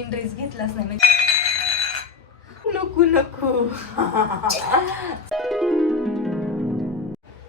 नवीन dress घेतलाच नाही म्हणजे नको नको.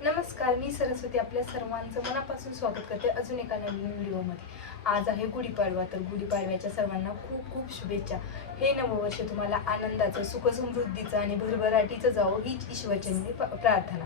नमस्कार, मी सरस्वती आपल्या सर्वांचं मनापासून स्वागत करते अजून एका नवीन व्हिडिओमध्ये. आज आहे गुढीपाडवा, तर गुढीपाडव्याच्या सर्वांना खूप खूप शुभेच्छा. हे नववर्ष तुम्हाला आनंदाचं, सुखसमृद्धीचं आणि भरभराटीचं जावं हीच ईश्वरचरणी प्रार्थना.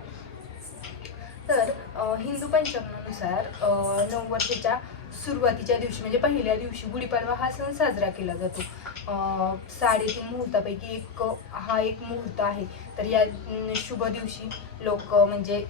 तर हिंदू पंचांगानुसार नववर्षाच्या सुरुवातीच्या दिवशी म्हणजे पहिल्या दिवशी गुढीपाडवा हा सण साजरा केला जातो. 3.5 मुहूर्तापैकी हा एक मुहूर्त आहे. तर या शुभ दिवशी लोक म्हणजे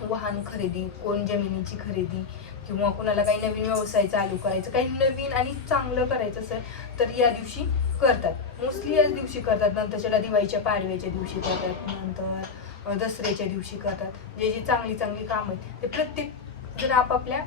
वाहन खरेदी, कोण जमिनीची खरेदी किंवा कोणाला काही नवीन व्यवसाय चालू करायचं, काही नवीन आणि चांगलं करायचं असेल तर या दिवशी करतात. मोस्टली याच दिवशी करतात. नंतरच्या दिवाळीच्या पाडव्याच्या दिवशी करतात, नंतर दसऱ्याच्या दिवशी करतात. जे चांगली चांगली काम आहेत ते प्रत्येक जण आपापल्या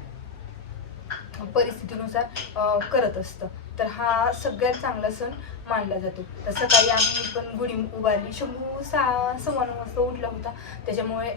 परिस्थितीनुसार करत असतं. तर हा सगळ्यात चांगला सण मानला जातो. तर सकाळी आम्ही पण गुढी उभारली. शंभू 6:15 वाजता उठला होता, त्याच्यामुळे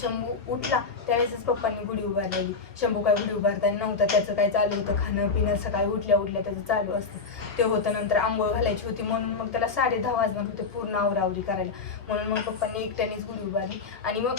शंभू उठला त्यावेळेसच पप्पांनी गुढी उभारलेली. शंभू काय गुढी उभारताना नव्हता, त्याचं काय चालू होतं खाणं पिणं, सकाळी उठल्या उठल्या त्याचं चालू असतं ते होतं. नंतर आंघोळ घालायची होती म्हणून मग त्याला 10:30 वाजणार होते पूर्ण आवरावरी करायला, म्हणून मग पप्पांनी एकट्यानेच गुढी उभारली आणि मग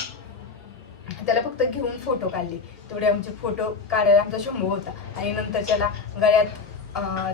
त्याला फक्त घेऊन फोटो काढले. तेवढे आमचे फोटो काढायला आमचा शंभू होता. आणि नंतर त्याला गळ्यात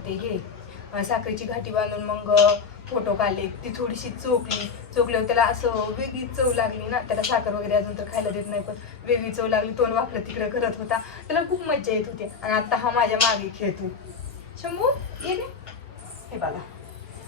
ते साखरेची घाटी बांधून मग फोटो काढले. ती थोडीशी चोखल्यावर त्याला असं वेगळी चव लागली ना. त्याला साखर वगैरे अजून तर खायला देत नाही, पण वेगळी चव लागली. तोंड वाकडं तिकडं करत होता, त्याला खूप मज्जा येत होती. आणि आता हा माझ्या मागे खेळतो. शंभू ये रे. हे बघा,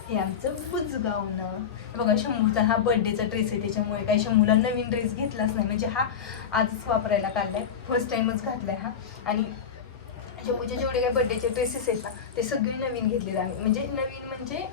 हे आमचं बुजगावनं. बघा, शंभूचा हा बर्थडेचा ड्रेस आहे, त्याच्यामुळे काही शंभूला नवीन ड्रेस घेतलाच नाही. म्हणजे हा आजच वापरायला काढलाय, फर्स्ट टाइमच घातलाय हा. आणि शंभूचे जेवढे काही बर्थडेचे ड्रेसेस आहेत ना ते सगळे नवीन घेतलेत आम्ही. म्हणजे नवीन म्हणजे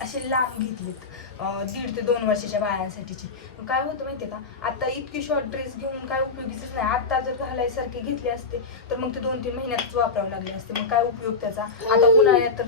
असे लांब घेतलेत, 1.5 ते 2 वर्षाच्या बाळांसाठीचे. काय होतं माहितीये का, आता इतकी शॉर्ट ड्रेस घेऊन काय उपयोगीच नाही. आता जर घालायसारखे घेतले असते तर मग ते 2-3 महिन्यातच वापरावं लागले असते. मग काय उपयोग त्याचा. आता उन्हाळ्यात तर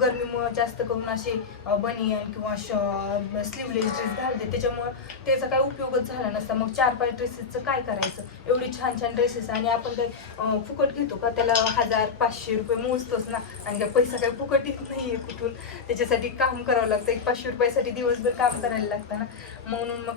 गरमीमुळे जास्त करून असे बनियन किंवा स्लीवलेस ड्रेस घालते, त्याच्यामुळे त्याचा काय उपयोगच झाला नसता. मग 4-5 ड्रेसेसचं काय करायचं. एवढे छान छान ड्रेसेस आणि आपण काही फुकट घेतो का. त्याला 1000-500 रुपये मोजतोच ना. आणि काय पैसा काही फुकट येत नाहीये कुठून, त्याच्यासाठी काम करावं लागतं. 500 रुपयासाठी दिवसभर काम करायला लागतं ना. म्हणून मग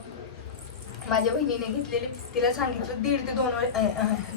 माझ्या बहिणीने घेतलेले, तिला सांगितलं 1.5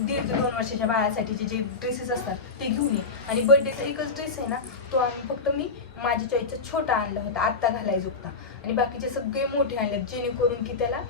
ते 2 वर्षाच्या बाळासाठीचे जे ड्रेसेस असतात ते घेऊन ये. आणि बर्थडेचा एकच ड्रेस आहे ना, तो आम्ही फक्त मी माझ्या चॉईसचा छोटा आणला होता, आत्ता घालायचा होता. आणि बाकीचे सगळे मोठे आणले, जेणेकरून की त्याला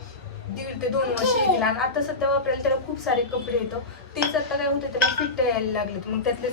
1.5 ते 2 वर्ष येतील. आणि आता सध्या वापरायला त्याला खूप सारे कपडे येतो. तेच आता काय होतं, त्याला फिट यायला लागलेत. मग त्यातलेच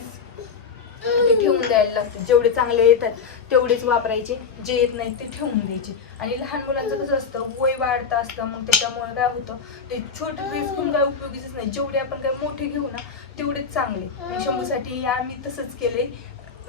ते ठेवून द्यायला लागते. जेवढे चांगले येतात तेवढेच वापरायचे, जे येत नाही ते ठेवून द्यायचे. आणि लहान मुलांचं कसं असतं, वय वाढतं असतं. मग त्याच्यामुळे काय होतं, ते छोटे ड्रेस घेऊन काय उपयोगीच नाही. जेवढे आपण काय मोठे घेऊ ना तेवढेच चांगले. शंभूसाठी आम्ही तसंच केले,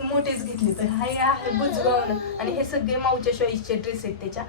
मोठेच घेतले. तर आहे बुजगावनं. आणि हे सगळे माऊच्या चॉईसचे ड्रेस आहेत त्याच्या.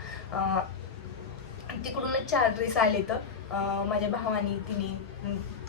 तिकडूनच 4 ड्रेस आले. तर माझ्या भावानी, तिने,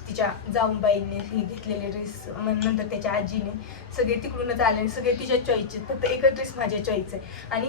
तिच्या जाऊबाईने हे घेतलेले ड्रेस, नंतर त्याच्या आजीने, सगळे तिकडूनच आले. सगळे तिच्या चॉईसचे, फक्त एकच ड्रेस माझ्या चॉईस आहे. आणि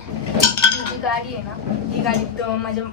ही जी गाडी आहे ना, ही गाडी माझ्या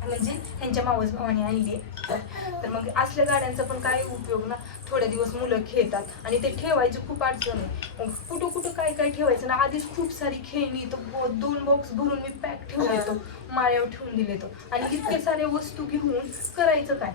म्हणजे ह्यांच्या मावस भावाने आणली आहे. तर मग असल्या गाड्यांचा पण काय उपयोग ना. थोडे दिवस मुलं खेळतात आणि ते ठेवायची खूप अडचण आहे. कुठं कुठं काय काय ठेवायचं ना. आधीच खूप सारी खेळणी, तर 2 बॉक्स भरून मी पॅक ठेवून येतो, माळ्यावर ठेवून दिले तो. आणि इतके सारे वस्तू घेऊन करायचं काय.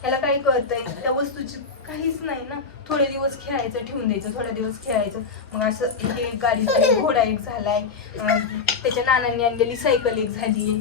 ह्याला काय कळतंय, त्या वस्तूची काहीच नाही ना. थोडे दिवस खेळायचं, ठेवून द्यायचं, थोडे दिवस खेळायचं. मग असं हे गाडीचा घोडा एक झालाय, त्याच्या नानांनी आणलेली सायकल एक झाली.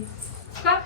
का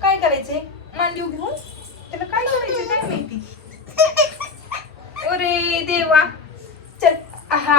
काय करायचंय, मांडीव घेऊन त्याला काय करायचंय काय माहिती. अरे देवा, चल. हा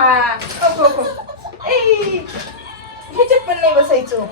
ह्याच्यात पण नाही बसायचं.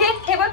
हे बघ,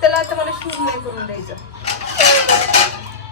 त्याला आता मला शूज नाही करून द्यायचं.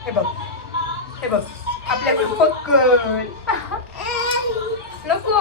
हे बघ, हे बघ, आपल्याकडे पकड नको.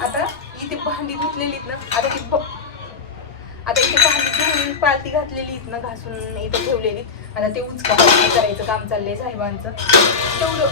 आता इथे भांडी धुतलेलीत ना, आता इथे भांडी धुवून पालती घातलेली ना, घासून इथे ठेवलेली. आता ते उचका करायचं काम चाललंय साहेबांचं. तेवढं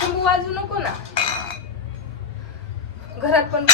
शंभू वाजू नको ना. घरात पण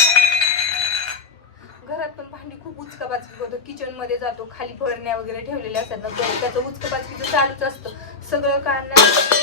घरात पण भांडी खूप उचकापाचकी होतं. किचनमध्ये जातो, खाली भरण्या वगैरे ठेवलेल्या असतात ना, त्याचं उचकापाचकीचं चालूच असतं. सगळं काढण्यात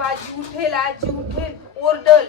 आजी उठेल ओरडल.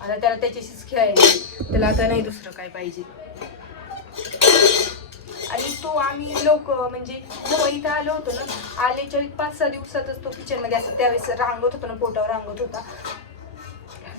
आता त्याला त्याच्याशीच खेळायला, त्याला आता नाही दुसरं काय पाहिजे. आणि तो आम्ही लोक म्हणजे जेव्हा इथं आलो होतो ना, आलेच्या 5-6 दिवसातच तो किचनमध्ये असं त्यावेळेस रांगत होतो ना, पोटावर रांगत होता.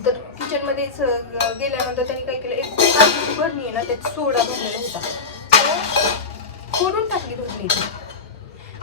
तर किचनमध्येच गेल्यानंतर त्यांनी काय केलं, एक भरणी आहे ना, त्यात सोडा भरलेला होता, फोडून टाकली भरणी.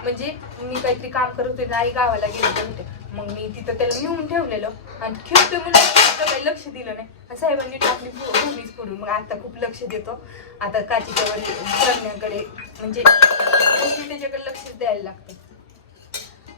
म्हणजे मी काहीतरी काम करत होते ना, आई गावाला गेले होते, मग मी तिथं त्याला नेऊन ठेवलेलं आणि खेळतोय म्हणून काही लक्ष दिलं नाही. आणि साहेबांनी टाकली भरणीच फोडून. मग आता खूप लक्ष देतो. आता काचीच्या भरण्याकडे म्हणजे त्याच्याकडे लक्ष द्यायला लागतं.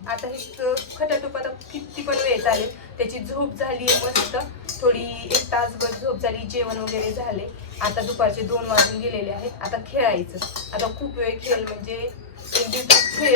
आता हे खटाटोप आता किती पण वेळ चालेल. त्याची झोप झाली मस्त, थोडी 1 तासभर झोप झाली, जेवण वगैरे झाले. आता दुपारचे 2 वाजून गेलेले आहेत. आता खेळायचं. आता खूप वेळ खेळ म्हणजे 1 दिवस खेळ.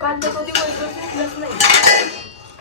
काल तर तो दिवसभर झोपलाच नाही.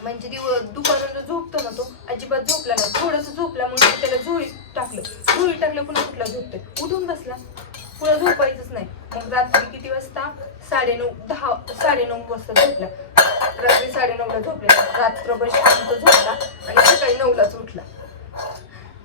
म्हणजे दुपारून जो झोपतो ना, तो अजिबात झोपला ना. थोडंसं झोपला म्हणून त्याला झोळीत टाकलं पुन्हा कुठला झोपतोय, उठून बसला, पुन्हा झोपायचंच नाही. मग रात्री किती वाजता, 9:30 वाजता झोपला. रात्री 9:30ला झोपला. रात्रभर शांत झोपला आणि सकाळी 9लाच उठला.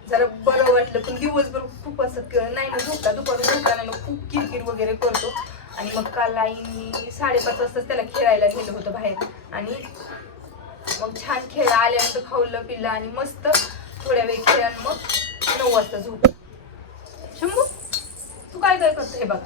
जरा बरं वाटलं. पण दिवसभर खूप असं नाही ना झोपला. दुपारून झोपला नाही, खूप किरकिर वगैरे करतो. आणि मग काल आईनी 5:30 वाजताच त्याला खेळायला गेलं होतं बाहेर. आणि मग छान खेळ आल्यानंतर खाल्लं पिल्लं आणि मस्त थोड्या वेळ खेळ आणि मग 9 वाजता झोप. शंभू तू काय काय करतो हे बघ,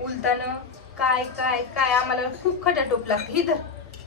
उलटानं काय काय काय आम्हाला खूप खटाटोप लागते. ही तर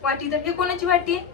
वाटी, तर हे कोणाची वाटी आहे?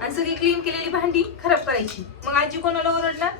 आणि सगळी क्लीन केलेली भांडी खराब करायची, मग आजी कोणाला ओरडणार?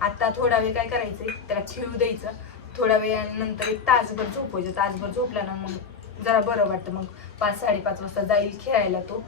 आता थोडा वेळ काय करायचंय, त्याला खेळू द्यायचं. थोड्या वेळानंतर 1 तासभर झोपायचं. तासभर झोपला ना मग जरा बरं वाटतं. मग 5-5:30 वाजता जाईल खेळायला तो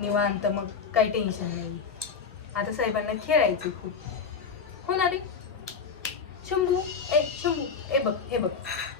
निवांत. मग काही टेन्शन नाही. आता साहेबांना खेळायचं खूप. हो ना रे शंभू? शंभू हे बघ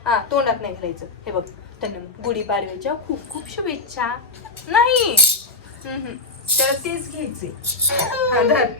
हा, तोंडात नाही घालायचं. हे बघ, त्यांना गुढीपाडव्याच्या खूप खूप शुभेच्छा. नाही त्याला तेच घ्यायचे. हा धर.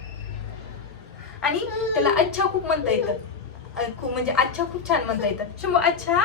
आणि त्याला अच्छा खूप म्हणता येतं. खूप म्हणजे अच्छा खूप छान म्हणता येतं. शंभू अच्छा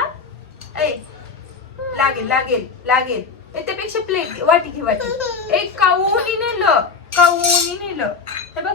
लागेल लागेल लागेल. त्यापेक्षा प्लेट वाटी घे, वाटी. काऊनी नेलं. हे बघ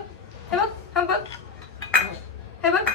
हे बघ हे बघ हे बघ.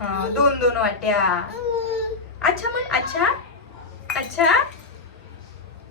हा 2 वाट्या. अच्छा म्हण, अच्छा अच्छा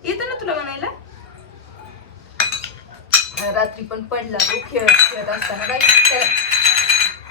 येतं ना तुला म्हणायला. रात्री पण पडला तो खेळत असताना. काय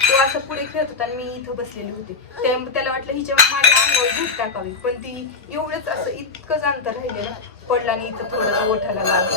तो असं पुढे खेळत होता आणि मी इथं बसलेली होते. त्याला वाटलं हिच्या माझ्या अंगावर झूट टाकावी, पण ती एवढंच असं इतकंच अंतर राहिलेलं. पडला आणि इथं थोडं ओठाला लागलं.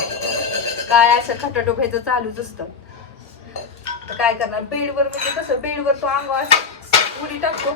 काय असं खटाटोपायचं चालूच असतं. तर काय करणार, बेडवर म्हणजे कसं, बेडवर तो अंगावर असं उडी टाकतो,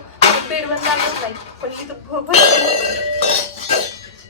बेडवर लागत नाही. पण इथं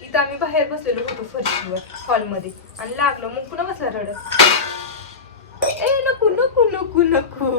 इथं आम्ही बाहेर बसलेलो होतो फरशीवर हॉलमध्ये आणि लागलो. मग पुन्हा बसला रडत. नको नको नको नको.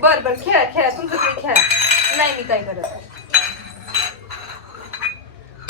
बर खेळा तुमचं काही खेळा. नाही मी काय करत.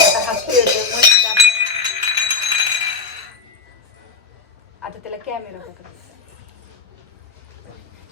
आता हा खेळतोय मस्त. आता त्याला कॅमेरा पकडायचा.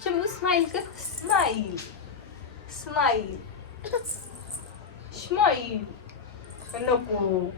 शंभू स्माइल कर. Smile smile smile. नको.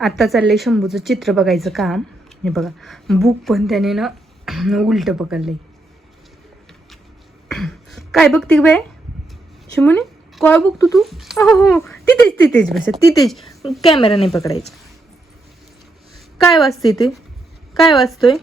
आता चाललंय शंभूचं चित्र बघायचं काम. हे बघा, बुक पण त्याने ना उलट पकडलंय. काय बघते बाय शंभूने? काय बघतो तू? हो तिथेच बस, तिथेच. कॅमेरा नाही पकडायचा. काय वाचते ते? काय वाचतोय?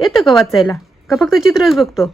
येतं का वाचायला, का फक्त चित्रच बघतो?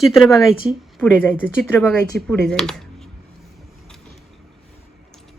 चित्र बघायची पुढे जायचं, चित्र बघायची पुढे जायचं.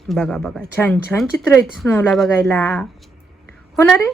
बघा बघा, छान छान चित्र आहेत स्नोला बघायला. होणार आहे.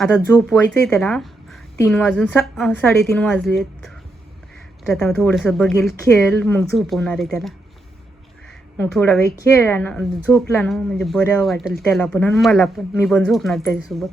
आता झोपवायचंय त्याला. 3 वाजून 3:30 वाजलेत. तर आता थोडंसं बघेल, खेळ, मग झोपवणार आहे त्याला. मग थोडा वेळ खेळला, झोपला ना म्हणजे बरं वाटेल त्याला पण आणि मला पण. मी पण झोपणार त्याच्यासोबत.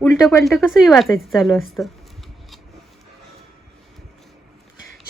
उलट पलट कसंही वाचायचं चालू असतं.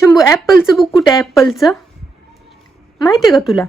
शंभू ॲपलचं बुक कुठे आहे? ॲपलचं माहिती आहे का तुला?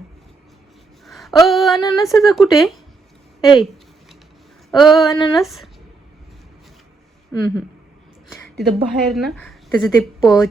अननसाचं कुठे? ए अननस. तिथं बाहेर ना त्याचं ते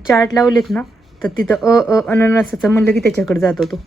चार्ट लावलेत ना, तर तिथं अननसाचं म्हणलं की त्याच्याकडे जातो तो.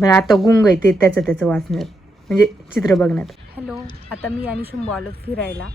पण आता गुंग आहे ते त्याचं वाचण्यात, म्हणजे चित्र बघण्यात. हॅलो, आता मी आणि शंभू आलो फिरायला.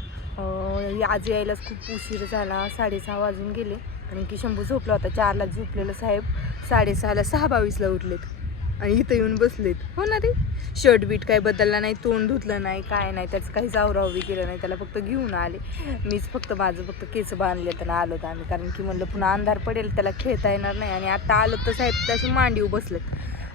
आज यायलाच खूप उशीर झाला, 6:30 वाजून गेले. आणि की शंभू झोपला होता, 4ला झोपलेलं साहेब 6:30ला 6:22ला उठलेत आणि इथं येऊन बसलेत. हो ना रे, शर्ट बीट काय बदलला नाही, तोंड धुतलं नाही, काय नाही, त्याचं काही जावरावी केलं नाही, त्याला फक्त घेऊन आले. मीच माझं फक्त केस बांधले तर आलो तर आम्ही, कारण की म्हणलं पुन्हा अंधार पडेल, त्याला खेळता येणार नाही. आणि आता आलो तर साहेब त्याशी मांडीव बसलेत.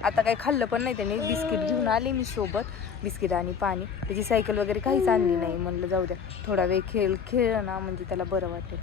आता काही खाल्लं पण नाही त्याने. बिस्किट घेऊन आले मी सोबत, बिस्किट आणि पाणी. त्याची सायकल वगैरे काहीच आणली नाही. म्हणलं जाऊ द्या, थोडा वेळ खेळ ना, म्हणजे त्याला बरं वाटेल.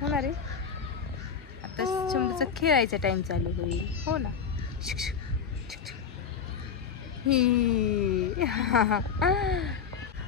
हो ना रे, आता शंभूचा खेळायचा टाइम चालू होईल. हो ना.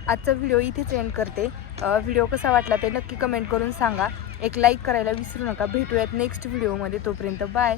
आजचा व्हिडिओ इथेच एंड करते. व्हिडिओ कसा वाटला ते नक्की कमेंट करून सांगा. एक लाईक करायला विसरू नका. भेटूयात नेक्स्ट व्हिडिओमध्ये. तोपर्यंत बाय.